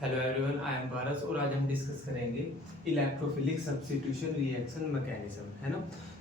Hello everyone, I am पारस और आज हम डिस्कस करेंगे इलेक्ट्रोफिलिक सब्स्टिट्यूशन रिएक्शन मैकेनिज्म, है ना।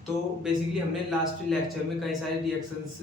तो बेसिकली हमने लास्ट लेक्चर में कई सारे रिएक्शंस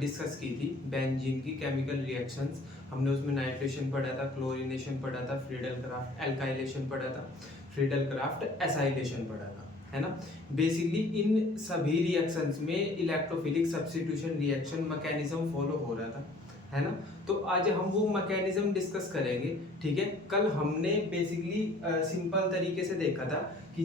डिस्कस की थी। बेंजीन की केमिकल रिएक्शंस हमने उसमें नाइट्रेशन पढ़ा था, क्लोरीनेशन पढ़ा था, फ्रीडल क्राफ्ट एल्काइलेशन पढ़ा था, फ्रीडल क्राफ्ट एसाइलेशन पढ़ा था, है ना। बेसिकली इन सभी रिएक्शंस में electrophilic substitution reaction mechanism follow हो रहा था, है ना। तो आज हम वो मैकेनिज्म डिस्कस करेंगे, ठीक है। कल हमने बेसिकली सिंपल तरीके से देखा था कि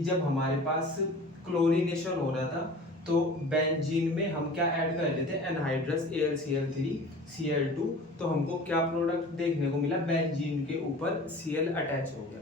जब हमारे पास क्लोरीनेशन हो रहा था तो बेंजीन में हम क्या ऐड कर रहे थे, एनहाइड्रस AlCl3 Cl2। तो हमको क्या प्रोडक्ट देखने को मिला, बेंजीन के ऊपर Cl अटैच हो गया,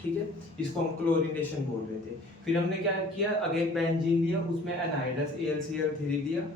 ठीक है। इसको हम क्लोरीनेशन बोल रहे थे। फिर हमने क्या किया, अगेन बेंजीन लिया, उसमें एनहाइड्रस AlCl3 लिया,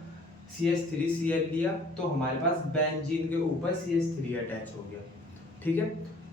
CH3Cl लिया, तो हमारे पास बेंजीन के ऊपर CH3 अटैच हो गया, ठीक है।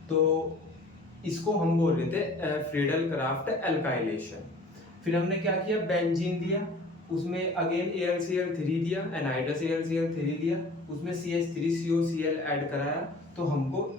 तो इसको हम बोल रहे थे फ्रीडल क्राफ्ट एल्काइलेशन। फिर हमने क्या किया, बेंजीन लिया, उसमें अगेन AlCl3 लिया, एनहाइड्रस AlCl3 लिया, उसमें CH3COCl ऐड कराया, तो हमको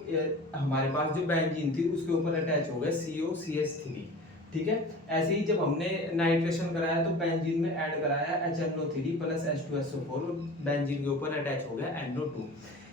हमारे पास जो बेंजीन थी उसके ऊपर अटैच हो गया COCH3, ठीक है। ऐसे ही जब हमने नाइट्रेशन कराया तो बेंजीन में ऐड कराया HNO3 प्लस H2SO4 और बेंजीन के ऊपर अटैच हो गया NO2।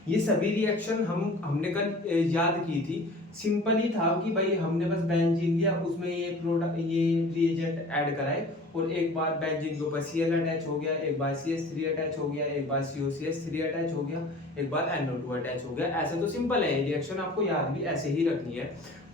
ये सभी रिएक्शन हमने कल याद की थी। सिंपल ही था कि भाई हमने बस बेंजीन लिया, उसमें ये प्रोडक्ट ये रिएजेंट ऐड कराए और एक बार बेंजीन के ऊपर Cl अटैच हो गया, एक बार CH3 अटैच हो गया, एक बार COCH3 अटैच हो गया, एक बार NO2 अटैच हो गया। ऐसे तो सिंपल है, रिएक्शन आपको याद भी ऐसे ही रखनी है।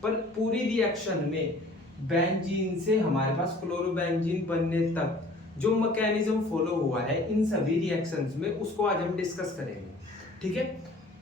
पर पूरी रिएक्शन में बेंजीन से हमारे पास क्लोरोबेंजीन बनने तक जो मैकेनिज्म फॉलो हुआ है इन सभी रिएक्शंस में, उसको आज हम डिस्कस करेंगे, ठीक है।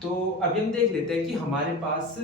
तो अभी हम देख लेते हैं कि हमारे पास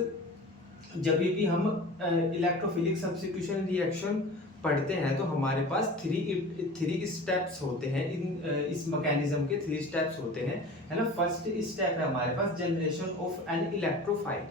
जब भी हम इलेक्ट्रोफिलिक सब्स्टिट्यूशन रिएक्शन पढ़ते हैं तो हमारे पास थ्री स्टेप्स होते हैं। इस मैकेनिज्म के 3 स्टेप्स होते हैं, है ना। फर्स्ट स्टेप है हमारे पास जनरेशन ऑफ एन इलेक्ट्रोफाइल,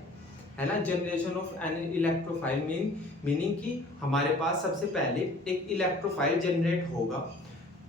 है ना। Generation of an electrophile meaning कि हमारे पास सबसे पहले एक इलेक्ट्रोफाइल जनरेट होगा।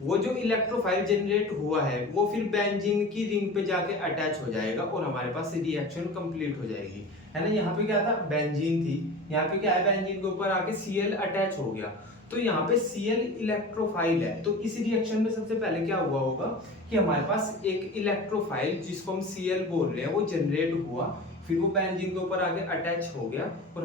वो जो इलेक्ट्रोफाइल जनरेट हुआ है वो फिर बेंजीन की रिंग पे जाके अटैच हो जाएगा और हमारे पास रिएक्शन कंप्लीट हो जाएगी, है ना। यहाँ पे क्या था, बेंजीन थी, यहाँ पे क्या है, बेंजीन के ऊपर आके Cl अटैच हो गया, तो यहाँ पे Cl इलेक्ट्रोफाइल है। तो इस रिएक्शन में सबसे पहले क्या हुआ होगा कि हमारे पास एक इलेक्ट्रोफाइल जिसको हम Cl बोल रहे हैं वो जनरेट हुआ, फिर वो बेंजीन के ऊपर आके अटैच हो गया और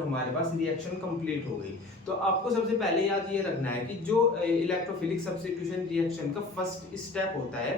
हमारे पास रिएक्शन कंप्लीट हो गई। तो आपको सबसे पहले याद ये रखना है कि जो इलेक्ट्रोफिलिक सब्स्टिट्यूशन रिएक्शन का फर्स्ट स्टेप होता है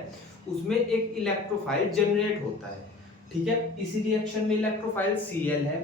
उसमें एक इलेक्ट्रोफाइल जनरेट होता है, ठीक है। इस रिएक्शन में इलेक्ट्रोफाइल Cl है,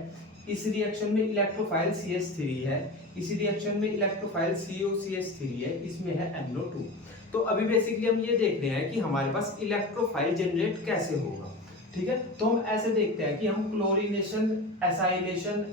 इस रिएक्शन में इलेक्ट्रोफाइल CH3 है, इस रिएक्शन में इलेक्ट्रोफाइल COCH3 है, इसमें है NO2। तो अभी बेसिकली हम ये देख रहे हैं कि हमारे पास इलेक्ट्रोफाइल जनरेट कैसे होगा, ठीक है। तो हम ऐसे देखते हैं कि हम क्लोरीनेशन एल्काइलेशन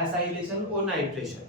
एसाइलेशन और नाइट्रेशन,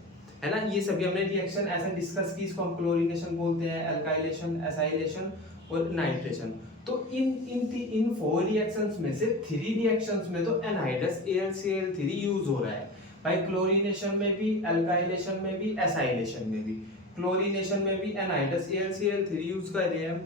है ना, ये सभी हमने रिएक्शन ऐसे डिस्कस की। इसको हम क्लोरीनेशन बोलते हैं, एल्काइलेशन, एसाइलेशन और नाइट्रेशन। तो इन 4 रिएक्शंस में से 3 रिएक्शंस में तो एनहाइड्रस AlCl3 यूज हो रहा है भाई। क्लोरीनेशन में भी, एल्काइलेशन में भी, एसाइलेशन में भी। क्लोरीनेशन में भी एनहाइड्रस AlCl3 यूज कर रहे हैं,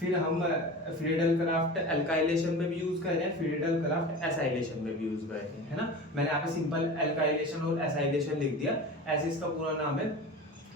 फिर हम फ्रीडल क्राफ्ट एल्काइलेशन में भी यूज कर रहे हैं, फ्रीडल क्राफ्ट एसाइलेशन में भी यूज कर रहे हैं, है ना। मैंने यहाँ पे सिंपल एल्काइलेशन और एसाइलेशन लिख दिया, ऐसे इसका पूरा नाम है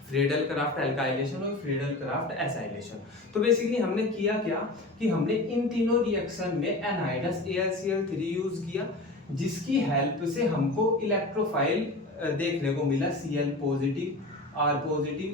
फ्रीडल क्राफ्ट एल्काइलेशन और फ्रीडल क्राफ्ट एसाइलेशन। तो बेसिकली हमने किया क्या कि हमने इन तीनों रिएक्शन में एनहाइड्रस AlCl3 यूज किया, जिसकी हेल्प से हमको इलेक्ट्रोफाइल देखने को मिला Cl positive, R positive,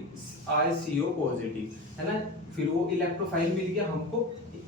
RCO positive, है ना। फिर वो इलेक्ट्रोफाइल मिल गया हमको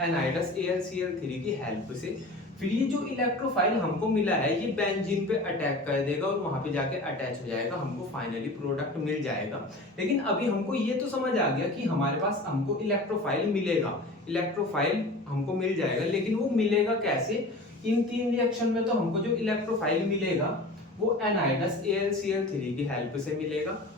एनहाइड्रस AlCl3 की हेल्प से। फिर ये जो इलेक्ट्रोफाइल हमको मिला है ये बेंजीन पे अटैक कर देगा और वहां पे जाके अटैच हो जाएगा, हमको फाइनली प्रोडक्ट मिल जाएगा। लेकिन अभी हमको ये तो समझ आ गया कि हमारे पास हमको इलेक्ट्रोफाइल मिलेगा, इलेक्ट्रोफाइल हमको मिल जाएगा, लेकिन वो मिलेगा कैसे। इन 3 रिएक्शन में तो हमको जो इलेक्ट्रोफाइल मिलेगा वो एनहाइड्रस AlCl3 की हेल्प से मिलेगा,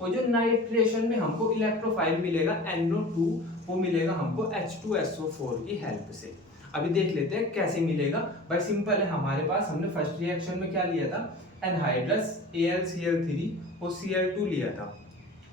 और जो नाइट्रेशन में हमको इलेक्ट्रोफाइल मिलेगा NO2 वो मिलेगा हमको H2SO4 की हेल्प से। अभी देख लेते हैं कैसे मिलेगा। भाई सिंपल है, हमारे पास हमने फर्स्ट रिएक्शन में क्या लिया था, एनहाइड्रस AlCl3 और Cl2 लिया था।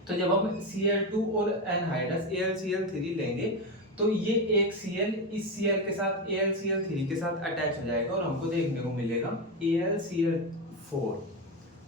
तो जब हम Cl2 और एनहाइड्रस AlCl3 लेंगे तो ये एक Cl इस Cl के साथ AlCl3 के साथ अटैच हो जाएगा और हमको देखने को मिलेगा AlCl4।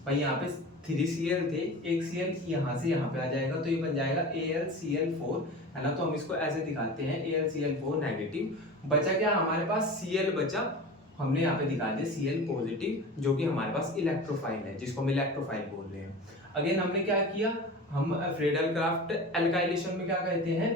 भाई यहाँ पे 3Cl थे, एक Cl यहाँ से यहाँ पे आ जाएगा तो ये बन जाएगा AlCl4, है ना। तो हम इसको ऐसे दिखाते हैं AlCl4 नेगेटिव। बचा क्या हमारे पास, Cl बचा, हमने यहाँ पे दिखा दिया Cl पॉजिटिव जो कि हमारे पास इलेक्ट्रोफाइल है, जिसको हम इलेक्ट्रोफाइल बोल रहे हैं। अगेन हमने क्या किया, हम फ्रेडल क्राफ्ट एल्काइलेशन में क्या कहते हैं,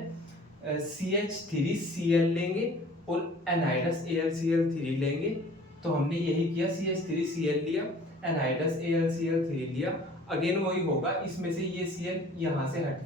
CH3Cl लेंगे और एनहाइड्रस AlCl3 लेंगे। तो हमने यही किया, CH3Cl लिया, एनहाइड्रस AlCl3 लिया। अगेन वही होगा, इसमें से ये Cl यहाँ से हट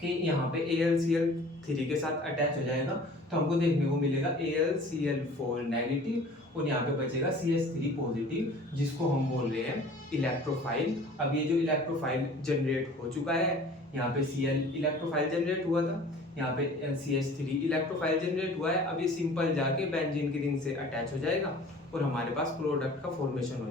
के यहाँ पे AlCl3 के साथ अटैच हो जाएगा तो हमको देखने को मिलेगा AlCl4 नेगेटिव और यहाँ पे बचेगा CH3 पॉजिटिव, जिसको हम बोल रहे हैं इलेक्ट्रोफाइल। अब ये जो इलेक्ट्रोफाइल जनरेट हो चुका है, यहाँ पे Cl इलेक्ट्रोफाइल जनरेट हुआ था, यहाँ पे CH3 इलेक्ट्रोफाइल जनरेट हुआ है। अब ये सिंपल जाके बेंजीन की रिंग से अटैच हो जाएगा और हमारे पास प्रोडक्ट का फॉर्मेशन हो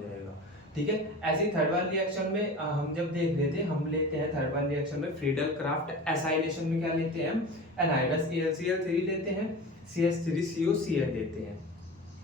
जाएगा, ठीक है। ऐसे ही थर्ड वाले रिएक्शन में हम जब देख रहे थे, हम लेते हैं थर्ड वाले रिएक्शन में फ्रीडल क्राफ्ट एसाइलेशन में क्या लेते हैं, एनहाइड्रस AlCl3 लेते हैं, CH3COCl लेते हैं।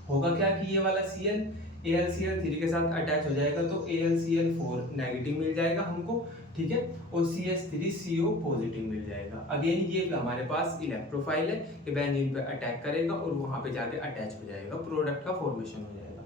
होगा क्या कि ये वाला Cl AlCl3 के साथ अटैच हो जाएगा तो AlCl4 नेगेटिव मिल जाएगा हमको, ठीक है, और CH3CO पॉजिटिव मिल जाएगा। अगेन ये हमारे पास इलेक्ट्रोफाइल है, ये बेंजीन पे अटैक करेगा और वहां पे जाके अटैच हो जाएगा, प्रोडक्ट का फॉर्मेशन हो जाएगा,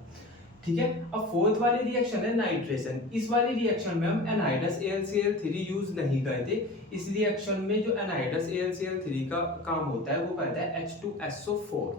ठीक है। अब फोर्थ वाली रिएक्शन है नाइट्रेशन। इस वाली रिएक्शन में हम एनहाइड्रस AlCl3 यूज नहीं करते। इस रिएक्शन में जो एनहाइड्रस AlCl3 का काम होता है वो करता है H2SO4,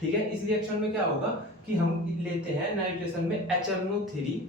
ठीक है। इस रिएक्शन में क्या होगा कि हम लेते हैं नाइट्रेशन में HNO3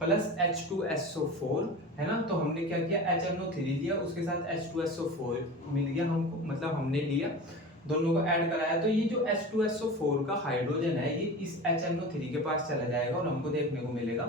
प्लस H2SO4, है ना। तो हमने क्या किया, HNO3 लिया, उसके साथ H2SO4 मिल गया हमको, मतलब हमने लिया, दोनों को ऐड कराया। तो ये जो H2SO4 का हाइड्रोजन है ये इस HNO3 के पास चला जाएगा और हमको देखने को मिलेगा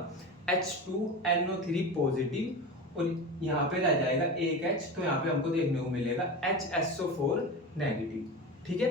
H2NO3 पॉजिटिव और यहाँ पे रह जाएगा एक H, तो यहाँ पे हमको देखने को मिलेगा HSO4 नेगेटिव, ठीक है।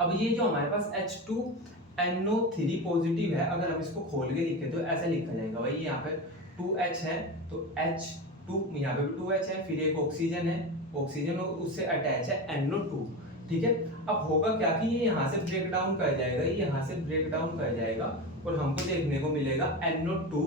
अब ये जो हमारे पास H2NO3 पॉजिटिव है, अगर हम इसको खोल के लिखें तो ऐसा लिखा जाएगा, भाई यहाँ पे 2H है तो H2, यहाँ पे भी 2H है, फिर एक ऑक्सीजन है, ऑक्सीजन और उससे अटैच है NO2, ठीक है। अब होगा क्या कि ये यहाँ से ब्रेक डाउन कर जाएगा, ये यहाँ से ब्रेक डाउन कर जाएगा और हमको देखने को मिलेगा NO2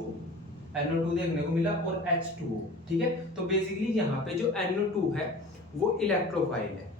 देखने को मिला और H2O, ठीक है। तो बेसिकली यहाँ पे जो NO2 है वो इलेक्ट्रोफाइल है,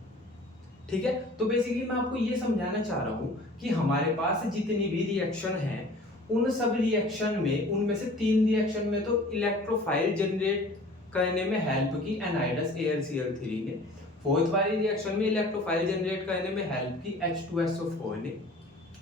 ठीक है। तो बेसिकली मैं आपको ये समझाना चाह रहा हूँ कि हमारे पास जितनी भी रिएक्शन है उन सब रिएक्शन में, उनमें से 3 रिएक्शन में तो इलेक्ट्रोफाइल जनरेट करने में हेल्प की एनहाइड्रस AlCl3 ने, फोर्थ वाली रिएक्शन में इलेक्ट्रोफाइल जनरेट करने में हेल्प की H2SO4 ने।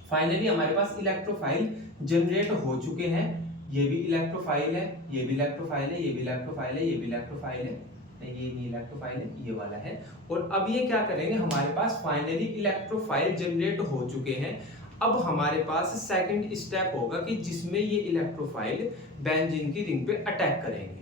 फाइनली हमारे पास इलेक्ट्रोफाइल जनरेट हो चुके हैं, ये भी इलेक्ट्रोफाइल है, ये भी इलेक्ट्रोफाइल है, ये भी इलेक्ट्रोफाइल है, ये भी इलेक्ट्रोफाइल है, ये नहीं इलेक्ट्रोफाइल है, ये वाला है। और अब ये क्या करेंगे, हमारे पास फाइनली इलेक्ट्रोफाइल जनरेट हो चुके हैं। अब हमारे पास सेकंड स्टेप होगा कि जिसमें ये इलेक्ट्रोफाइल बेंजीन की रिंग पे अटैक करेंगे।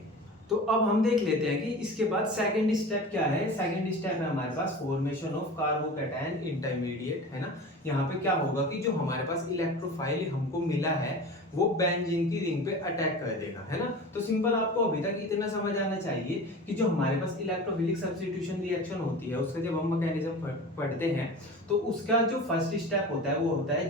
तो अब हम देख लेते हैं कि इसके बाद सेकंड स्टेप क्या है। सेकंड स्टेप है हमारे पास फॉर्मेशन ऑफ कार्बोकैटायन इंटरमीडिएट, है ना। यहाँ पे क्या होगा कि जो हमारे पास इलेक्ट्रोफाइल हमको मिला है वो बेंजीन की रिंग पे अटैक कर देगा, है ना। तो सिंपल आपको अभी तक इतना समझ आना चाहिए कि जो हमारे पास इलेक्ट्रोफिलिक सब्स्टिट्यूशन रिएक्शन होती है उसका जब हम मैकेनिज्म पढ़ते हैं तो उसका जो फर्स्ट स्टेप होता है वो होता है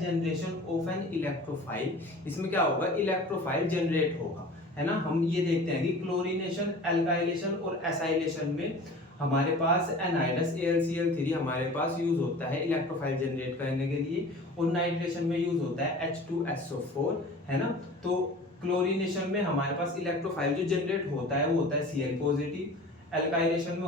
जनरेशन ऑफ एन इलेक्ट्रोफाइल। इसमें क्या होगा, इलेक्ट्रोफाइल जनरेट होगा, है ना। हम ये देखते हैं कि क्लोरीनेशन, एल्काइलेशन और एसाइलेशन में हमारे पास एनहाइड्रस AlCl3 हमारे पास यूज होता है इलेक्ट्रोफाइल जनरेट करने के लिए और नाइट्रेशन में यूज होता है H2SO4, है ना। तो क्लोरीनेशन में हमारे पास इलेक्ट्रोफाइल जो जनरेट होता है वो होता है Cl पॉजिटिव, एल्काइलेशन में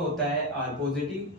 होता है R पॉजिटिव,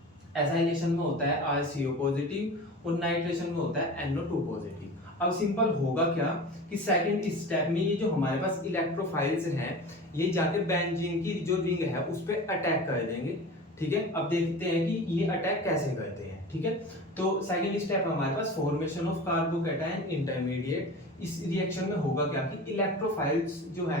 एसाइलेशन में होता है RCO पॉजिटिव और नाइट्रेशन में होता है NO2 पॉजिटिव। अब सिंपल होगा क्या कि सेकंड स्टेप में ये जो हमारे पास इलेक्ट्रोफाइल्स हैं ये जाके बेंजीन की जो रिंग है उस पे अटैक कर देंगे, ठीक है। अब देखते हैं कि ये अटैक कैसे करते हैं, ठीक है। तो सेकंड स्टेप हमारे पास फॉर्मेशन ऑफ कार्बोकैटायन इंटरमीडिएट। इस रिएक्शन में होगा क्या कि इलेक्ट्रोफाइल्स जो है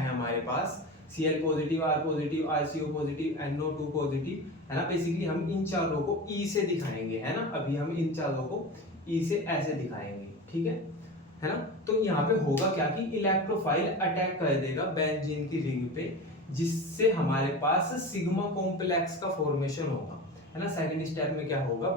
हमारे पास Cl positive, R positive, RCO positive, NO2 positive, है ना। बेसिकली हम इन चारों को E से दिखाएंगे, है ना। अभी हम इन चारों को E से ऐसे दिखाएंगे, ठीक है ना। तो यहाँ पे होगा क्या कि इलेक्ट्रोफाइल अटैक कर देगा बेंजीन की रिंग पे, जिससे हमारे पास सिग्मा कॉम्प्लेक्स का फॉर्मेशन होगा, है ना। सेकंड स्टेप में क्या होगा,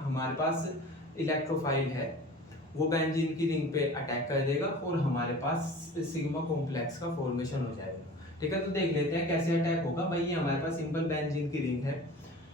हमारे पास इलेक्ट्रोफाइल है, वो बेंजीन की रिंग पे अटैक कर देगा और हमारे पास सिग्मा कॉम्प्लेक्स का फॉर्मेशन हो जाएगा। ठीक है, तो देख लेते हैं कैसे अटैक होगा। भाई ये हमारे पास सिंपल बेंजीन की रिंग है,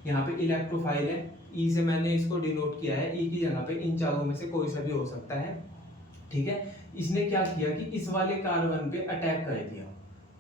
यहाँ पे इलेक्ट्रोफाइल है, ई से मैंने इसको डिनोट किया है, ई की जगह पे इन चारों में से कोई सा भी हो सकता है। ठीक है, इसने क्या किया कि इस वाले कार्बन पे अटैक कर दिया।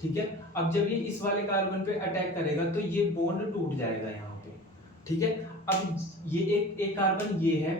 ठीक है, अब जब ये इस वाले कार्बन पे अटैक करेगा तो ये बॉन्ड टूट जाएगा यहाँ पे। ठीक है, अब ये एक कार्बन ये है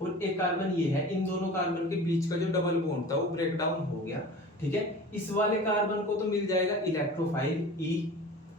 और एक कार्बन ये है, इन दोनों कार्बन के बीच का जो डबल बॉन्ड था वो ब्रेक डाउन हो गया। ठीक है, इस वाले कार्बन को तो मिल जाएगा इलेक्ट्रोफाइल ई,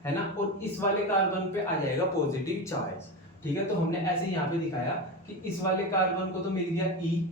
है ना, और इस वाले कार्बन पे आ जाएगा पॉजिटिव चार्ज। ठीक है, तो हमने ऐसे यहाँ पे दिखाया कि इस वाले कार्बन को तो मिल गया ई,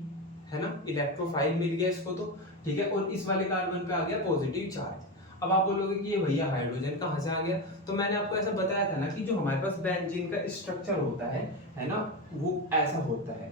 है ना, इलेक्ट्रोफाइल मिल गया इसको तो। ठीक है, और इस वाले कार्बन पे आ गया पॉजिटिव चार्ज। अब आप बोलोगे कि ये भैया हाइड्रोजन कहाँ से आ गया, तो मैंने आपको ऐसा बताया था ना कि जो हमारे पास बेंजीन का स्ट्रक्चर होता है ना, वो ऐसा होता है,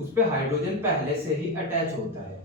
उस पे हाइड्रोजन पहले से ही अटैच होता है।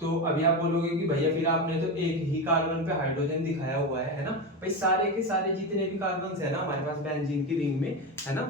तो अभी आप बोलोगे कि भैया फिर आपने तो एक ही कार्बन पे हाइड्रोजन दिखाया हुआ है ना। भाई सारे के सारे जितने भी कार्बन है ना हमारे पास बेंजीन की रिंग में, है ना,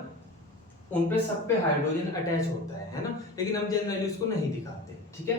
उन पे सब पे हाइड्रोजन अटैच होता है ना, लेकिन हम जनरली उसको नहीं दिखाते। ठीक है,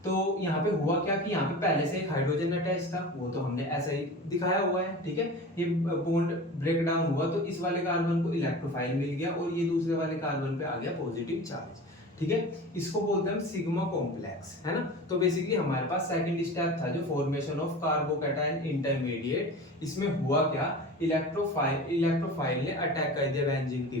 तो यहाँ पे हुआ क्या कि यहाँ पे पहले से एक हाइड्रोजन अटैच था, वो तो हमने ऐसा ही दिखाया हुआ है। ठीक है, ये बॉन्ड ब्रेक डाउन हुआ तो इस वाले कार्बन को इलेक्ट्रोफाइल मिल गया और ये दूसरे वाले कार्बन पे आ गया पॉजिटिव चार्ज। ठीक है, इसको बोलते हैं सिग्मा कॉम्प्लेक्स, है ना। तो बेसिकली हमारे पास सेकंड स्टेप था जो फॉर्मेशन ऑफ कार्बोकैटायन इंटरमीडिएट। इसमें हुआ क्या, इलेक्ट्रोफाइल ने अटैक कर दिया बेंजीन की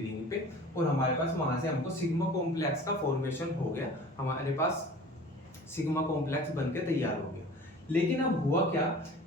रिंग पे और हमारे पास वहां से हमको सिग्मा कॉम्प्लेक्स का फॉर्मेशन हो गया, हमारे पास सिग्मा कॉम्प्लेक्स बन के तैयार हो गया। लेकिन अब हुआ क्या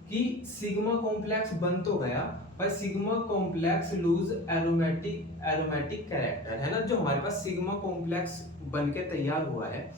कि सिग्मा कॉम्प्लेक्स बन तो गया पर sigma complex lose aromatic character, है ना। जो हमारे पास सिग्मा कॉम्प्लेक्स बन के तैयार हुआ है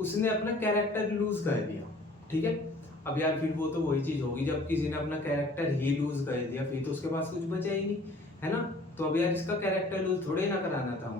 उसने अपना कैरेक्टर लूज कर दिया। ठीक है, अब यार फिर वो तो वही चीज होगी, जब किसी ने अपना कैरेक्टर ही लूज कर दिया फिर तो उसके पास कुछ बचा ही नहीं, है ना। तो अब यार इसका कैरेक्टर लूज थोड़े ना कराना था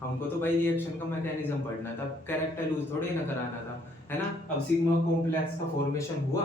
हमको तो भाई रिएक्शन का मैकेनिज्म पढ़ना था, कैरेक्टर लूज थोड़े ना कराना था, है ना। अब सिग्मा कॉम्प्लेक्स का फॉर्मेशन हुआ,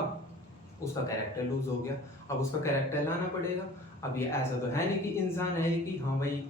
उसका कैरेक्टर लूज हो गया, अब उसका कैरेक्टर लाना पड़ेगा। अब ये ऐसा तो है नहीं कि इंसान है कि हाँ भाई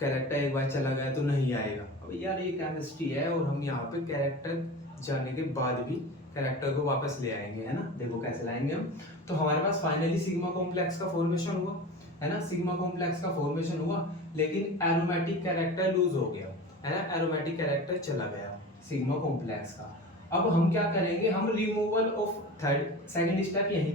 कैरेक्टर एक बार चला गया तो नहीं आएगा। अब यार ये केमिस्ट्री है और हम यहाँ पे कैरेक्टर जाने के बाद भी कैरेक्टर को वापस ले आएंगे, है ना। देखो कैसे लाएंगे हम। तो हमारे पास फाइनली सिग्मा कॉम्प्लेक्स का फॉर्मेशन हुआ, है ना, सिग्मा कॉम्प्लेक्स का फॉर्मेशन हुआ, लेकिन एरोमेटिक कैरेक्टर लूज हो गया, है ना, एरोमेटिक कैरेक्टर चला गया सिग्मा कॉम्प्लेक्स का। अब हम क्या करेंगे, हम रिमूवल ऑफ सेकंड स्टेप यहीं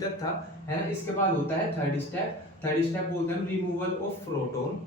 तक था, है ना। इसके बाद होता है थर्ड स्टेप बोलते हैं हम रिमूवल ऑफ प्रोटॉन।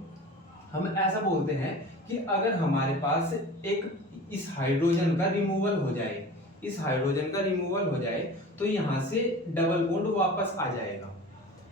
हम ऐसा बोलते हैं कि अगर हमारे पास एक इस हाइड्रोजन का रिमूवल हो जाए, इस हाइड्रोजन का रिमूवल हो जाए तो यहाँ से डबल बॉन्ड वापस आ जाएगा,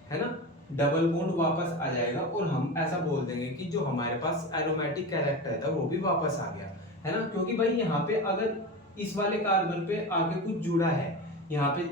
है ना, डबल बॉन्ड वापस आ जाएगा और हम ऐसा बोल देंगे कि जो हमारे पास एरोमेटिक कैरेक्टर था वो भी वापस आ गया, है ना। क्योंकि भाई यहाँ पे अगर इस वाले कार्बन पे आके कुछ जुड़ा है, यहाँ पे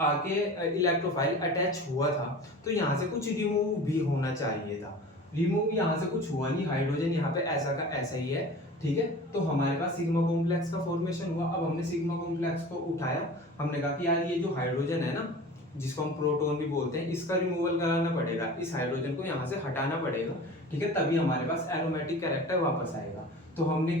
आके इलेक्ट्रोफाइल अटैच हुआ था तो यहाँ से कुछ रिमूव भी होना चाहिए था। रिमूव यहाँ से कुछ हुआ नहीं, हाइड्रोजन यहाँ पे ऐसा का ऐसा ही है। ठीक है, तो हमारे पास सिग्मा कॉम्प्लेक्स का फॉर्मेशन हुआ। अब हमने सिग्मा कॉम्प्लेक्स को उठाया, हमने कहा कि यार ये जो हाइड्रोजन है ना, जिसको हम प्रोटॉन भी बोलते हैं, इसका रिमूवल कराना पड़ेगा, इस हाइड्रोजन को यहाँ से हटाना पड़ेगा। ठीक है, तभी हमारे पास एरोमेटिक कैरेक्टर वापस आएगा। तो हमने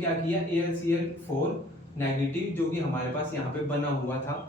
क्या किया, AlCl4 नेगेटिव जो कि हमारे पास यहाँ पे बना हुआ था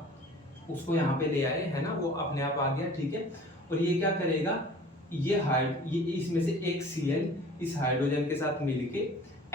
उसको यहाँ पे ले आए, है ना, वो अपने आप आ गया। ठीक है, और ये क्या करेगा, ये इसमें से एक Cl इस हाइड्रोजन के साथ मिलके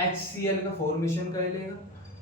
HCl का फॉर्मेशन कर लेगा।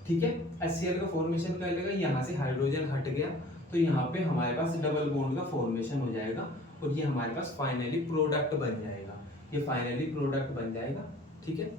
ठीक है, HCl का फॉर्मेशन कर लेगा, यहाँ से हाइड्रोजन हट गया तो यहाँ पे हमारे पास डबल बॉन्ड का फॉर्मेशन हो जाएगा और ये हमारे पास फाइनली प्रोडक्ट बन जाएगा, ये फाइनली प्रोडक्ट बन जाएगा। ठीक है,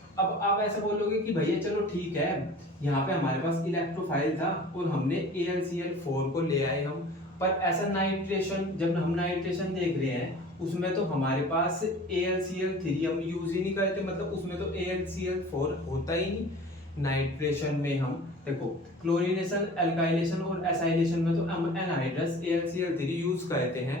अब आप ऐसा बोलोगे कि भैया चलो ठीक है, यहाँ पे हमारे पास इलेक्ट्रोफाइल था और हमने AlCl4 को ले आए हम, पर ऐसा नाइट्रेशन, जब हम नाइट्रेशन देख रहे हैं उसमें तो हमारे पास AlCl3 हम यूज ही नहीं करते, मतलब उसमें तो AlCl4 होता ही नहीं। नाइट्रेशन में हम देखो क्लोरीनेशन, एल्काइलेशन और एसाइलेशन में तो हम एनहाइड्रस AlCl3 यूज करते हैं,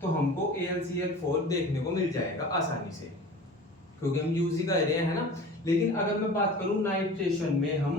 तो हमको AlCl4 देखने को मिल जाएगा आसानी से क्योंकि हम यूज ही कर रहे हैं ना। लेकिन अगर मैं बात करूं नाइट्रेशन में, हम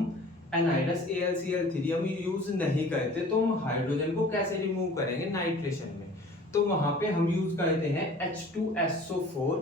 एनहाइड्रस AlCl3 हम यूज नहीं करते, तो हम हाइड्रोजन को कैसे रिमूव करेंगे नाइट्रेशन में। तो वहां पे हम यूज करते हैं H2SO4,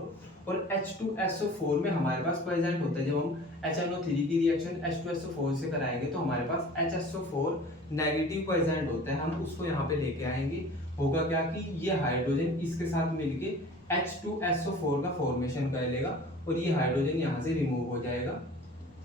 और H2SO4 में हमारे पास प्रेजेंट होता है, जब हम HNO3 की रिएक्शन H2SO4 से कराएंगे तो हमारे पास HSO4 नेगेटिव प्रेजेंट होता है, हम उसको यहाँ पे लेके आएंगे। होगा क्या कि ये हाइड्रोजन इसके साथ मिलके H2SO4 का फॉर्मेशन कर लेगा, और ये हाइड्रोजन यहाँ से रिमूव हो जाएगा,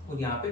और यहाँ पे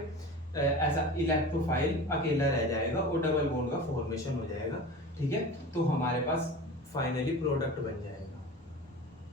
ऐसा इलेक्ट्रोफाइल अकेला रह जाएगा और डबल बॉन्ड का फॉर्मेशन हो जाएगा। ठीक है, तो हमारे पास फाइनली प्रोडक्ट बन जाएगा।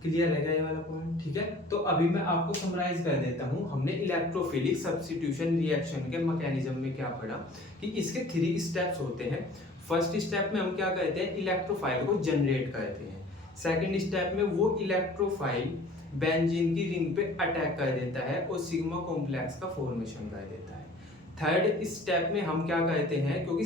क्लियर है क्या ये वाला पॉइंट? ठीक है, तो अभी मैं आपको समराइज कर देता हूँ। हमने इलेक्ट्रोफिलिक सब्स्टिट्यूशन रिएक्शन के मैकेनिज्म में क्या पढ़ा कि इसके 3 स्टेप्स होते हैं। फर्स्ट स्टेप में हम क्या करते हैं, इलेक्ट्रोफाइल को जनरेट करते हैं। सेकंड स्टेप में वो इलेक्ट्रोफाइल बेंजीन की रिंग पे अटैक कर देता है और सिग्मा कॉम्प्लेक्स का फॉर्मेशन कर देता है। थर्ड स्टेप में हम क्या करते हैं, क्योंकि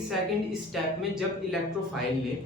सेकंड स्टेप में जब इलेक्ट्रोफाइल ने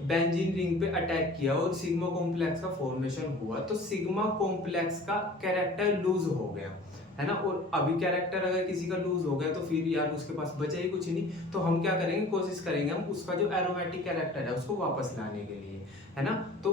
बेंजीन रिंग पे अटैक किया और सिग्मा कॉम्प्लेक्स का फॉर्मेशन हुआ, तो सिग्मा कॉम्प्लेक्स का कैरेक्टर लूज हो गया, है ना। और अभी कैरेक्टर अगर किसी का लूज हो गया तो फिर यार उसके पास बचा ही कुछ नहीं, तो हम क्या करेंगे, कोशिश करेंगे हम उसका जो एरोमेटिक कैरेक्टर है उसको वापस लाने के लिए, है ना। तो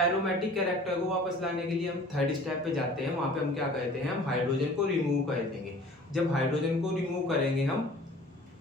एरोमेटिक कैरेक्टर को वापस लाने के लिए हम थर्ड स्टेप पे जाते हैं। वहां पे हम क्या करते हैं, हम हाइड्रोजन को रिमूव कर देंगे। जब हाइड्रोजन को रिमूव करेंगे हम,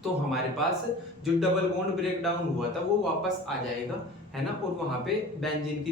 तो हमारे पास जो डबल बॉन्ड ब्रेक डाउन हुआ था वो वापस आ जाएगा, है ना। और वहां पे बेंजीन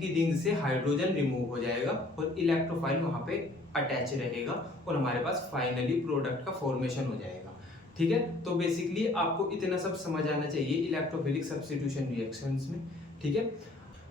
की रिंग से हाइड्रोजन रिमूव हो जाएगा और इलेक्ट्रोफाइल वहां पे अटैच रहेगा, और हमारे पास फाइनली प्रोडक्ट का फॉर्मेशन हो जाएगा। ठीक है, तो बेसिकली आपको इतना सब समझ आना चाहिए इलेक्ट्रोफिलिक सब्स्टिट्यूशन रिएक्शंस में। ठीक है,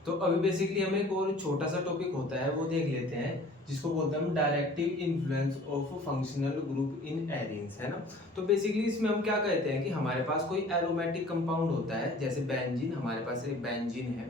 तो अभी बेसिकली हमें एक और छोटा सा टॉपिक होता है वो देख लेते हैं, जिसको बोलते हैं हम directive influence of functional group in arenes, है ना। तो बेसिकली इसमें हम क्या कहते हैं कि हमारे पास कोई एरोमेटिक कंपाउंड होता है, जैसे बेंजीन, हमारे पास एक बेंजीन है।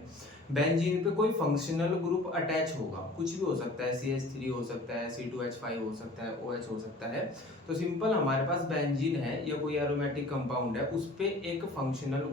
बेंजीन पे कोई फंक्शनल ग्रुप अटैच होगा, कुछ भी हो सकता है, CH3 हो सकता है, C2H5 हो सकता है, OH हो सकता है। तो सिंपल हमारे पास बेंजीन है या कोई एरोमेटिक कंपाउंड है, उस पे एक फंक्शनल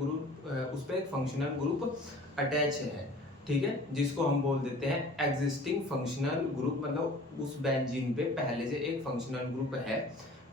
ग्रुप अटैच है। ठीक है, जिसको हम बोल देते हैं एग्जिस्टिंग फंक्शनल ग्रुप, मतलब उस बेंजीन पे पहले से एक फंक्शनल ग्रुप है।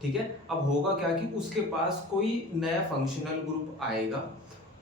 ठीक है, अब होगा क्या कि उसके पास कोई नया फंक्शनल ग्रुप आएगा,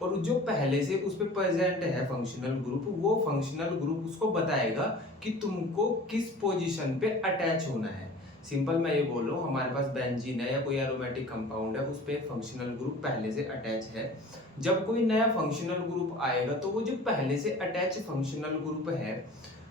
और जो पहले से उस पे प्रेजेंट है फंक्शनल ग्रुप, वो फंक्शनल ग्रुप उसको बताएगा कि तुमको किस पोजीशन पे अटैच होना है। सिंपल मैं ये बोल रहा हूँ, हमारे पास बेंजीन है या कोई एरोमेटिक कंपाउंड है, उस पे फंक्शनल ग्रुप पहले से अटैच है। जब कोई नया फंक्शनल ग्रुप आएगा तो वो जो पहले से अटैच फंक्शनल ग्रुप है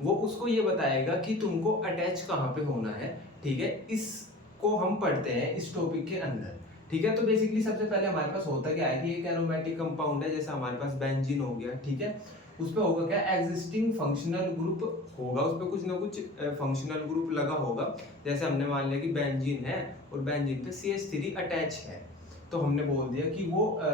वो उसको ये बताएगा कि तुमको अटैच कहाँ पे होना है। ठीक है, इसको हम पढ़ते हैं इस टॉपिक के अंदर। ठीक है, तो बेसिकली सबसे पहले हमारे पास होता क्या है कि एक एरोमेटिक कंपाउंड है, जैसे हमारे पास बेंजीन हो गया। ठीक है, उस पे होगा क्या, एग्जिस्टिंग फंक्शनल ग्रुप होगा, उस पे कुछ ना कुछ फंक्शनल ग्रुप लगा होगा। जैसे हमने मान लिया कि बेंजीन है और बेंजीन पे CH3 अटैच है, तो हमने बोल दिया कि वो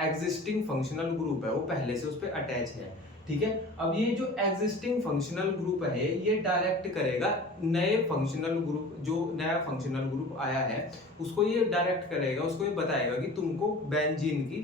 एग्जिस्टिंग फंक्शनल ग्रुप है, वो पहले से उस पे अटैच है। ठीक है, अब ये जो एग्जिस्टिंग फंक्शनल ग्रुप है ये डायरेक्ट करेगा नए फंक्शनल ग्रुप, जो नया फंक्शनल ग्रुप आया है उसको ये डायरेक्ट करेगा, उसको ये बताएगा कि तुमको बेंजीन की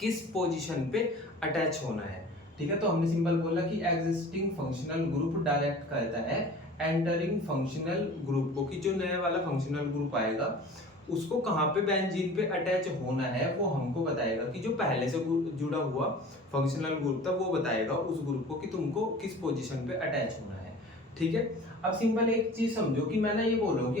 किस पोजीशन पे अटैच होना है। ठीक है, तो हमने सिंपल बोला कि एग्जिस्टिंग फंक्शनल ग्रुप डायरेक्ट करता है एंटरिंग फंक्शनल ग्रुप को, कि जो नया वाला फंक्शनल ग्रुप आएगा उसको कहाँ पे बेंजीन पे अटैच होना है वो हमको बताएगा, कि जो पहले से जुड़ा हुआ फंक्शनल ग्रुप था वो बताएगा उस ग्रुप को कि तुमको किस पोजीशन पे अटैच होना है। ठीक है, अब सिंपल एक चीज समझो कि मैं ना ये बोल रहा हूँ कि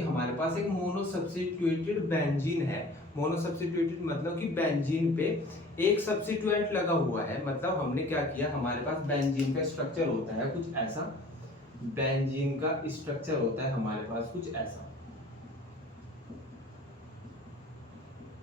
हमारे पास एक मोनो सब्स्टिट्यूटेड बेंजीन है। मोनो सब्स्टिट्यूटेड मतलब कि बेंजीन पे एक सब्स्टिट्यूएंट लगा हुआ है। मतलब हमने क्या किया, हमारे पास बेंजीन का स्ट्रक्चर होता है कुछ ऐसा, बेंजीन का स्ट्रक्चर होता है हमारे पास कुछ ऐसा।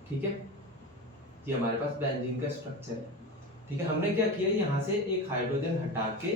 ठीक है, ये हमारे पास बेंजीन का स्ट्रक्चर है। ठीक है, हमने क्या किया, यहाँ से एक हाइड्रोजन हटा के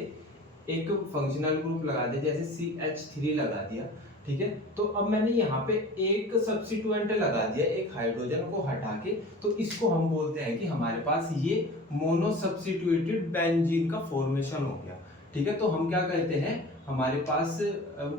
एक फंक्शनल ग्रुप लगा दिया, जैसे CH3 लगा दिया। ठीक है, तो अब मैंने यहाँ पे एक सब्स्टिट्यूएंट लगा दिया एक हाइड्रोजन को हटा के, तो इसको हम बोलते हैं कि हमारे पास ये मोनो सब्स्टिट्यूटेड बेंजीन का फॉर्मेशन हो गया। ठीक है, तो हम क्या कहते हैं, हमारे पास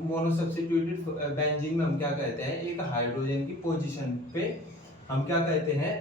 मोनो सब्स्टिट्यूटेड बेंजीन में हम क्या कहते हैं, एक हाइड्रोजन की पोजीशन पे हम क्या कहते हैं,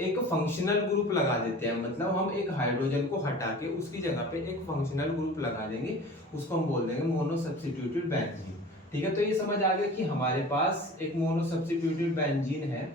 एक फंक्शनल ग्रुप लगा देते हैं। मतलब हम एक हाइड्रोजन को हटा के उसकी जगह पे एक फंक्शनल ग्रुप लगा देंगे, उसको हम बोल देंगे मोनो सब्स्टिट्यूटेड बेंजीन। ठीक है, तो ये समझ आ गया कि हमारे पास एक मोनो सब्स्टिट्यूटेड बेंजीन है।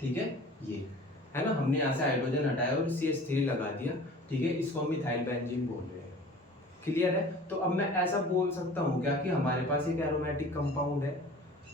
ठीक है, ये है ना, हमने यहाँ से हाइड्रोजन हटाया और CH3 लगा दिया, ठीक है, इसको हम मिथाइल बेंजीन बोल रहे हैं। क्लियर है? तो अब मैं ऐसा बोल सकता हूँ क्या कि हमारे पास एक एरोमेटिक कंपाउंड है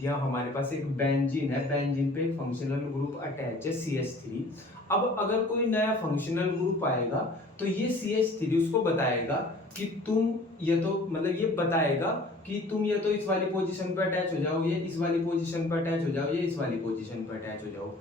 या हमारे पास एक बेंजीन है, बेंजीन पे एक फंक्शनल ग्रुप अटैच है CH3। अब अगर कोई नया फंक्शनल ग्रुप आएगा तो ये CH3 उसको बताएगा कि तुम ये तो मतलब ये बताएगा कि तुम या तो इस वाली पोजीशन पे अटैच हो जाओ, या इस वाली पोजीशन पे अटैच हो जाओ, या इस वाली पोजीशन पे अटैच हो जाओ।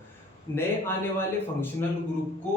नए आने वाले फंक्शनल ग्रुप को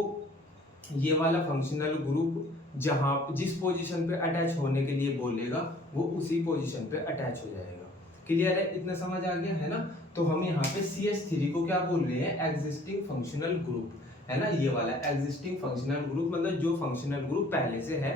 ये वाला फंक्शनल ग्रुप जहां जिस पोजीशन पे अटैच होने के लिए बोलेगा वो उसी पोजीशन पे अटैच हो जाएगा। क्लियर है? इतना समझ आ गया है ना? तो हम यहाँ पे CH3 को क्या बोल रहे हैं? एग्जिस्टिंग फंक्शनल ग्रुप, है ना, ये वाला एग्जिस्टिंग फंक्शनल ग्रुप मतलब जो फंक्शनल ग्रुप पहले से है,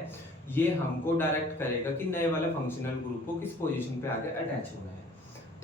ये हमको डायरेक्ट करेगा कि नए वाला फंक्शनल ग्रुप को किस पोजीशन पे आगे अटैच होना है।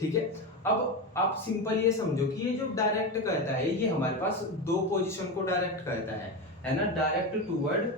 ठीक है, अब आप सिंपल ये समझो कि ये जो डायरेक्ट कहता है ये हमारे पास दो पोजीशन को डायरेक्ट कहता है ना, डायरेक्ट टूवर्ड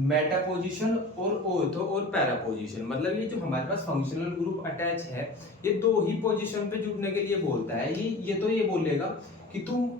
मेटा पोजीशन और ऑर्थो और पैरा पोजीशन। मतलब ये जो हमारे पास फंक्शनल ग्रुप अटैच है ये दो ही पोजीशन पे जुड़ने के लिए बोलता है। ये तो ये बोलेगा कि तुम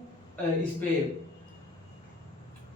इस पे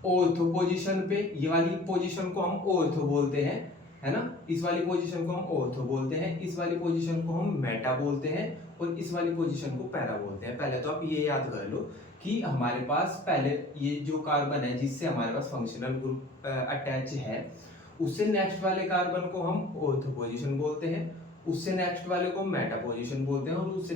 ऑर्थो पोजीशन पे, ये वाली पोजीशन को हम ऑर्थो बोलते हैं, है ना, इस वाली पोजीशन को हम ऑर्थो बोलते हैं, इस वाली पोजीशन को हम मेटा बोलते हैं और इस वाली पोजीशन को पैरा बोलते हैं। पहले तो आप ये याद कर लो कि हमारे पास पहले ये जो कार्बन है जिससे हमारे पास फंक्शनल ग्रुप अटैच है, उससे नेक्स्ट वाले कार्बन को हम ऑर्थो पोजीशन बोलते हैं, उससे नेक्स्ट वाले को मेटा पोजीशन बोलते हैं और उससे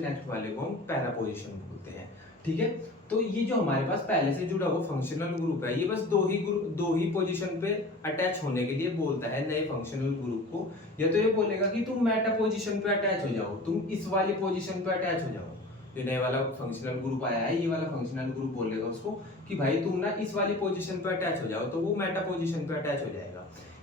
नेक्स्ट वाले को हम पैरा पोजीशन बोलते हैं। ठीक है, तो ये जो हमारे पास पहले से जुड़ा हुआ फंक्शनल ग्रुप है ये बस दो ही पोजीशन पे अटैच होने के लिए बोलता है नए फंक्शनल ग्रुप को। या तो ये बोलेगा कि तुम मेटा पोजीशन पे अटैच हो जाओ, तुम इस वाली पोजीशन पे अटैच हो जाओ, जो नए वाला फंक्शनल ग्रुप आया है ये वाला फंक्शनल ग्रुप बोलेगा उसको कि भाई तुम ना इस वाली पोजीशन पे अटैच हो जाओ, तो वो मेटा पोजीशन पे अटैच हो जाएगा।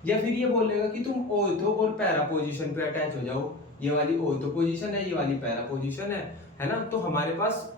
या फिर ये बोलेगा कि तुम ऑर्थो और पैरा पोजीशन पे अटैच हो जाओ, ये वाली ऑर्थो पोजीशन है, ये वाली पैरा पोजीशन है ना। तो हमारे पास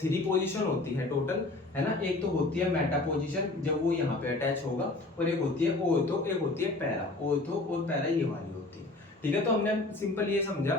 3 पोजीशन होती है टोटल, है ना। एक तो होती है मेटा पोजीशन जब वो यहाँ पे अटैच होगा, और एक होती है ऑर्थो, एक होती है पैरा। ऑर्थो और पैरा ये वाली होती है। ठीक है, तो हमने सिंपल ये समझा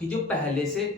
कि जो पहले से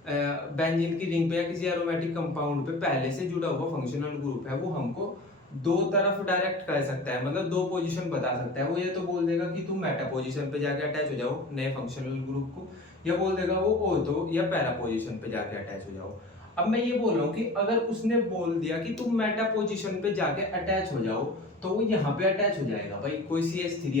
बेंजीन की रिंग पे या किसी एरोमेटिक कंपाउंड पे पहले से जुड़ा हुआ फंक्शनल ग्रुप है वो हमको दो तरफ डायरेक्ट कर सकता है, मतलब दो पोजीशन बता सकता है। वो ये तो बोल देगा कि तुम मेटा पोजीशन पे जाके अटैच हो जाओ नए फंक्शनल ग्रुप को, या बोल देगा वो ऑर्थो या पैरा पोजीशन पे जाके अटैच हो जाओ। अब मैं ये बोल रहा हूँ कि अगर उसने बोल दिया कि तुम मेटा पोजीशन पे जाके अटैच हो जाओ तो वो यहाँ पे अटैच हो जाएगा। भाई कोई CH3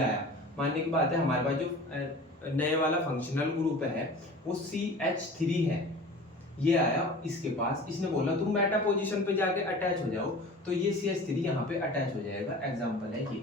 आया, मानने की बात है हमारे पास जो नए वाला फंक्शनल ग्रुप है वो CH3 है, ये आया इसके पास, इसने बोला तुम मेटा पोजीशन पे जाके अटैच हो जाओ, तो ये CH3 यहाँ पे अटैच हो जाएगा। एग्जांपल है ये।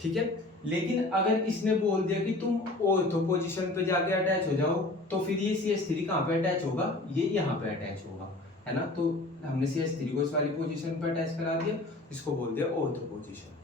ठीक है, लेकिन अगर इसने बोल दिया कि तुम ऑर्थो पोजीशन पे जाके अटैच हो जाओ, तो फिर ये CH3 कहाँ पे अटैच होगा? ये यहाँ पे अटैच होगा, है ना। तो हमने CH3 को इस वाली पोजीशन पे अटैच करा दिया, इसको बोल दिया ऑर्थो पोजीशन।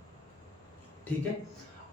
ठीक है,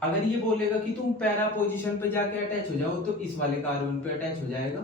अगर ये बोलेगा कि तुम पैरा पोजीशन पे जाके अटैच हो जाओ, तो इस वाले कार्बन पे अटैच हो जाएगा,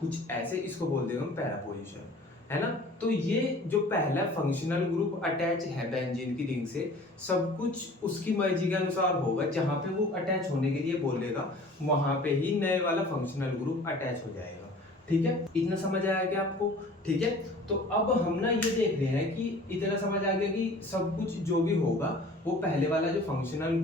कुछ ऐसे, इसको बोल देगा हम पैरा पोजीशन, है ना। तो ये जो पहला फंक्शनल ग्रुप अटैच है बेंजीन की रिंग से, सब कुछ उसकी मर्जी के अनुसार होगा। जहां पे वो अटैच होने के लिए बोलेगा वहां पे ही नए वाला फंक्शनल ग्रुप अटैच हो जाएगा। ठीक है, इतना समझ आया क्या आपको? ठीक है, तो अब हम ना ये देख रहे हैं कि इतना समझ आ गया कि सब कुछ जो भी होगा वो पहले वाला जो फंक्शनल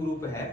ग्रुप है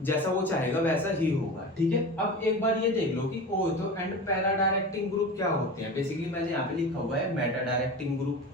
जैसा वो चाहेगा वैसा ही होगा। ठीक है, अब एक बार ये देख लो कि ortho and para directing group क्या होते हैं। बेसिकली मैंने यहाँ पे लिखा हुआ है मेटा डायरेक्टिंग ग्रुप,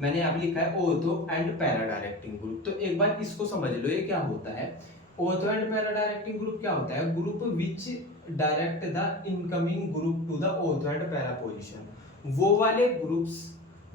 मैंने यहाँ पे लिखा है ortho and para directing group. तो एक बार इसको समझ लो ये क्या होता है। Ortho and para directing group क्या होता है? Group which direct the incoming group to the ortho and para position. वो वाले ग्रुप्स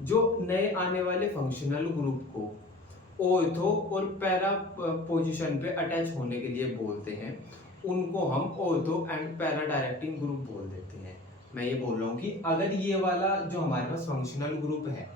जो नए आने वाले फंक्शनल ग्रुप को ऑर्थो और पैरा पोजीशन पे अटैच होने के लिए बोलते हैं, उनको हम ortho and para directing group बोल देते हैं। मैं ये बोल रहा हूँ कि अगर ये वाला जो हमारे पास फंक्शनल ग्रुप है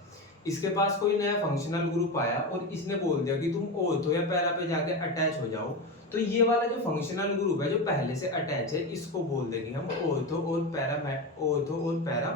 इसके पास कोई नया फंक्शनल ग्रुप आया और इसने बोल दिया कि तुम ऑर्थो या पैरा पे जाके अटैच हो जाओ, तो ये वाला जो फंक्शनल ग्रुप है जो पहले से अटैच है इसको बोल देंगे हम ऑर्थो और पैरा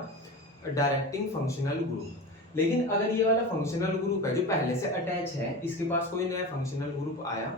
डायरेक्टिंग फंक्शनल ग्रुप। लेकिन अगर ये वाला फंक्शनल ग्रुप है जो पहले से अटैच है, इसके पास कोई नया फंक्शनल ग्रुप आया,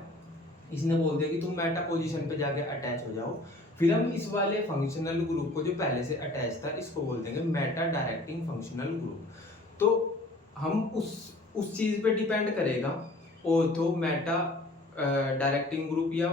इसने बोल दिया कि तुम मेटा पोजीशन पे जाके अटैच हो जाओ, फिर हम इस वाले फंक्शनल ग्रुप को जो पहले से अटैच था इसको बोल देंगे मेटा डायरेक्टिंग फंक्शनल ग्रुप। तो हम उस चीज पे डिपेंड करेगा, ऑर्थो मेटा डायरेक्टिंग ग्रुप या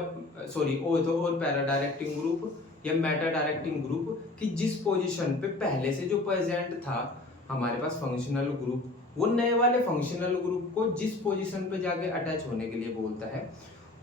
सॉरी ऑर्थो और पैरा डायरेक्टिंग ग्रुप या मेटा डायरेक्टिंग ग्रुप कि जिस पोजीशन पे पहले से जो प्रेजेंट था हमारे पास फंक्शनल ग्रुप, वो नए वाले फंक्शनल ग्रुप को जिस पोजीशन पे जाके अटैच होने के लिए बोलता है,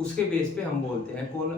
उसके बेस पे हम बोलते हैं कौन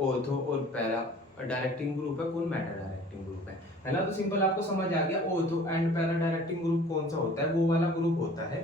ऑर्थो और पैरा डायरेक्टिंग ग्रुप है, कौन मेटा डायरेक्टिंग ग्रुप है ना। तो सिंपल आपको समझ आ गया ortho and para directing group कौन सा होता है, वो वाला ग्रुप होता है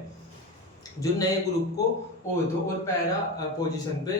जो नए ग्रुप को ऑर्थो और पैरा पोजीशन पे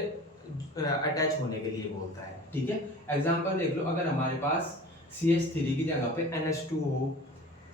अटैच होने के लिए बोलता है, ठीक है। एग्जांपल देख लो, अगर हमारे पास CH3 की जगह पे NH2 हो,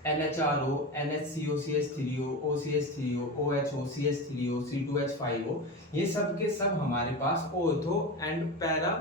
NHR हो, NHCO CH3 हो, OCH3 हो, OH हो, CH3 हो, C2H5 हो, ये सब के सब हमारे पास ortho and para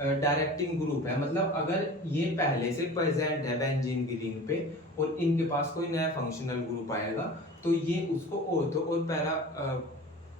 directing group है। मतलब अगर ये पहले से प्रेजेंट है बेंजीन की रिंग पे और इनके पास कोई नया फंक्शनल ग्रुप आएगा तो ये उसको ऑर्थो और पैरा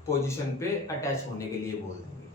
पोजीशन पे अटैच होने के लिए बोल देंगे,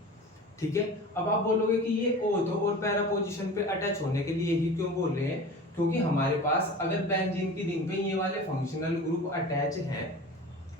ठीक है। अब आप बोलोगे कि ये ऑर्थो और पैरा पोजीशन पे अटैच होने के लिए ही क्यों बोल रहे हैं, क्योंकि हमारे पास अगर बेंजीन की रिंग पे ये वाले फंक्शनल ग्रुप अटैच हैं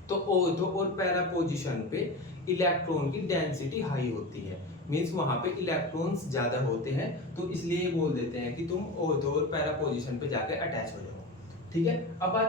तो ऑर्थो और पैरा पोजीशन पे इलेक्ट्रॉन की डेंसिटी हाई होती है, मींस वहां पे इलेक्ट्रॉन्स ज्यादा होते हैं, तो इसलिए ये बोल देते हैं कि तुम ऑर्थो और पैरा पोजीशन पे जाके अटैच हो जाओ, ठीक है। अब बात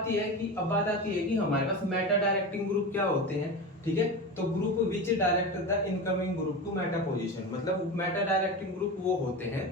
आती है कि हमारे पास मेटा डायरेक्टिंग ग्रुप क्या होते हैं, ठीक है। तो group which direct the incoming group to meta position, मतलब मेटा डायरेक्टिंग ग्रुप वो होते हैं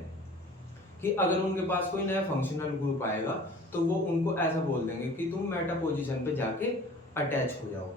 कि अगर उनके पास कोई नया फंक्शनल ग्रुप आएगा तो वो उनको ऐसा बोल देंगे कि तुम मेटा पोजीशन पे जाके अटैच हो जाओ,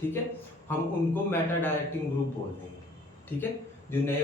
ठीक है। हम उनको मेटा डायरेक्टिंग ग्रुप बोल देंगे, ठीक है। जो नए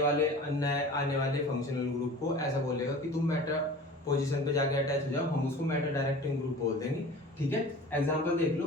आने वाले फंक्शनल ग्रुप को ऐसा बोलेगा कि तुम मेटा पोजीशन पे जाके अटैच हो जाओ, हम उसको मेटा डायरेक्टिंग ग्रुप बोल देंगे, ठीक है। एग्जांपल देख लो,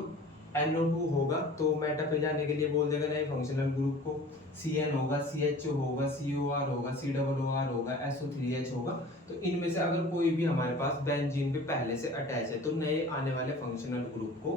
NO2 होगा तो मेटा पे जाने के लिए बोल देगा नए फंक्शनल ग्रुप को, CN होगा, CHO होगा, COR होगा, COOR होगा, SO3H होगा। तो इनमें से अगर कोई भी हमारे पास बेंजीन पे पहले से अटैच है तो नए आने वाले फंक्शनल ग्रुप को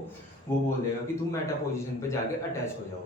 वो बोल देगा कि तुम मेटा पोजीशन पे जाके अटैच हो जाओ,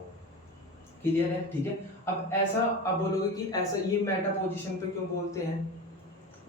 क्लियर है, ठीक है। अब बोलोगे कि ऐसा ये मेटा पोजीशन पे क्यों बोलते हैं,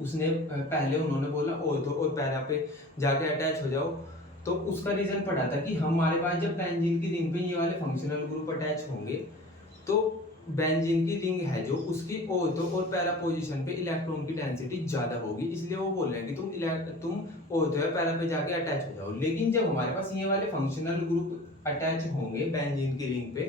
उसने पहले उन्होंने बोला ऑर्थो और पैरा पे जाके अटैच हो जाओ, तो उसका रीजन पड़ा था कि हमारे पास जब बेंजीन की रिंग पे ये वाले फंक्शनल ग्रुप अटैच होंगे तो बेंजीन की रिंग है जो उसकी ऑर्थो और पैरा पोजीशन पे इलेक्ट्रॉन की डेंसिटी ज्यादा होगी, इसलिए वो बोल रहे हैं कि तुम ऑर्थो और पैरा पे जाके अटैच हो जाओ। लेकिन जब हमारे पास ये वाले फंक्शनल ग्रुप अटैच होंगे बेंजीन की रिंग पे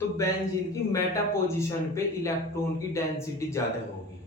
तो बेंजीन की मेटा पोजीशन पे इलेक्ट्रॉन की डेंसिटी ज्यादा होगी,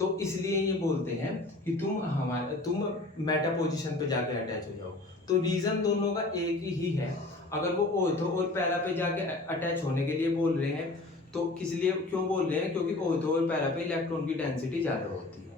तो इसलिए ये बोलते हैं कि तुम मेटा पोजीशन पे जाके अटैच हो जाओ। तो रीजन दोनों का एक ही है, अगर वो ऑर्थो और पैरा पे जाके अटैच होने के लिए बोल रहे हैं तो किस लिए क्यों बोल रहे हैं, क्योंकि ऑर्थो और पैरा पे इलेक्ट्रॉन की डेंसिटी ज्यादा होती है।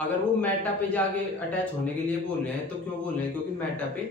अगर वो मेटा पे जाके अटैच होने के लिए बोल रहे हैं तो क्यों बोल रहे हैं, क्योंकि मेटा पे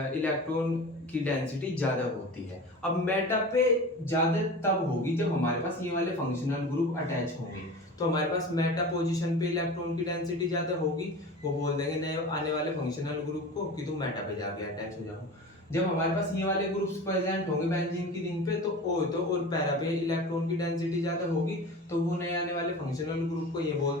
इलेक्ट्रॉन की डेंसिटी ज्यादा होती है। अब मेटा पे ज्यादा तब होगी जब हमारे पास ये वाले फंक्शनल ग्रुप अटैच होंगे, तो हमारे पास मेटा पोजीशन पे इलेक्ट्रॉन की डेंसिटी ज्यादा होगी, वो बोल देंगे नए आने वाले फंक्शनल ग्रुप को कि तुम मेटा पे जाके अटैच हो जाओ। जब हमारे पास ये वाले ग्रुप्स प्रेजेंट होंगे बेंजीन की रिंग पे तो ऑर्थो और पैरा पे इलेक्ट्रॉन की डेंसिटी ज्यादा होगी, तो वो नए आने वाले फंक्शनल ग्रुप को ये बोल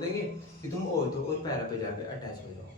देंगे कि तुम ऑर्थो और पैरा पे जाके अटैच हो जाओ।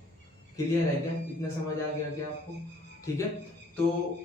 क्लियर है क्या, इतना समझ आ गया क्या आपको, ठीक है। तो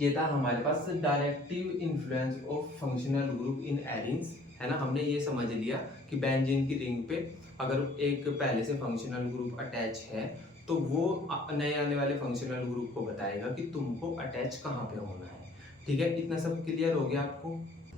ये था हमारे पास directive influence of functional group in arenes, है ना। हमने ये समझ लिया कि बेंजीन की रिंग पे अगर एक पहले से फंक्शनल ग्रुप अटैच है तो वो नए आने वाले फंक्शनल ग्रुप को बताएगा कि तुमको अटैच कहाँ पे होना है, ठीक है। इतना सब क्लियर हो गया आपको।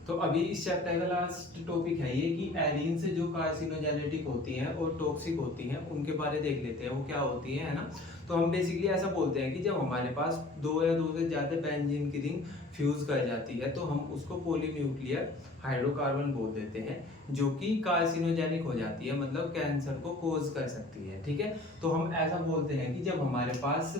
तो अभी इस चैप्टर का लास्ट टॉपिक है ये कि एरीन से जो कार्सिनोजेनेटिक होती हैं और टॉक्सिक होती हैं उनके बारे देख लेते हैं वो क्या होती है ना। तो हम बेसिकली ऐसा बोलते हैं कि जब हमारे पास दो या दो से ज्यादा बेंजीन की रिंग फ्यूज कर जाती है तो हम उसको पॉलीन्यूक्लियर हाइड्रोकार्बन बोल देते हैं, जो कि कार्सिनोजेनिक हो जाती है, मतलब कैंसर को कोज कर सकती है, ठीक है। तो हम ऐसा बोलते हैं कि जब हमारे पास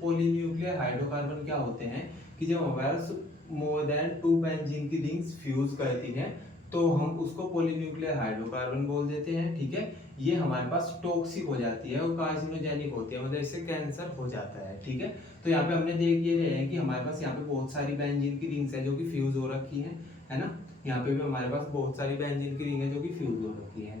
पॉलीन्यूक्लियर हाइड्रोकार्बन क्या होते हैं कि जब हमारे पास मोर देन 2 बेंजीन की रिंग्स फ्यूज करती हैं तो हम उसको पॉलीन्यूक्लियर हाइड्रोकार्बन बोल देते हैं, ठीक है। ये हमारे पास टॉक्सिक हो जाती है और कार्सिनोजेनिक होती है, मतलब इससे कैंसर हो जाता है, ठीक है। तो यहाँ पे हमने देख ये रहे हैं कि हमारे पास यहाँ पे बहुत सारी बेंजीन की रिंग्स है जो कि फ्यूज हो रखी है ना। यहाँ पे भी हमारे पास बहुत सारी बेंजीन की रिंग है जो कि फ्यूज हो रखी है,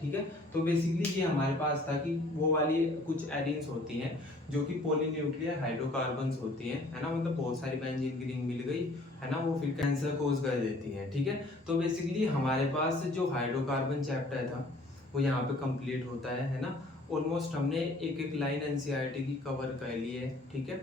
ठीक है। तो बेसिकली ये हमारे पास था कि वो वाली कुछ एरीन्स होती हैं जो कि पॉलीन्यूक्लियर हाइड्रोकार्बन्स होती हैं, है ना, मतलब बहुत सारी बेंजीन की रिंग मिल गई, है ना, वो फिर कैंसर कोज कर देती हैं, ठीक है। तो बेसिकली हमारे पास जो हाइड्रोकार्बन चैप्टर था वो यहाँ पे कंप्लीट होता है ना। ऑलमोस्ट हमने एक एक लाइन एनसीईआरटी की कवर कर ली है, ठीक है।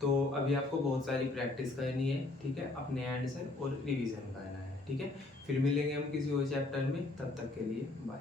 तो अभी आपको बहुत सारी प्रैक्टिस करनी है, ठीक है, अपने एंड से और रिवीजन करना है, ठीक है। फिर मिलेंगे हम किसी और चैप्टर में, तब तक के लिए बाय।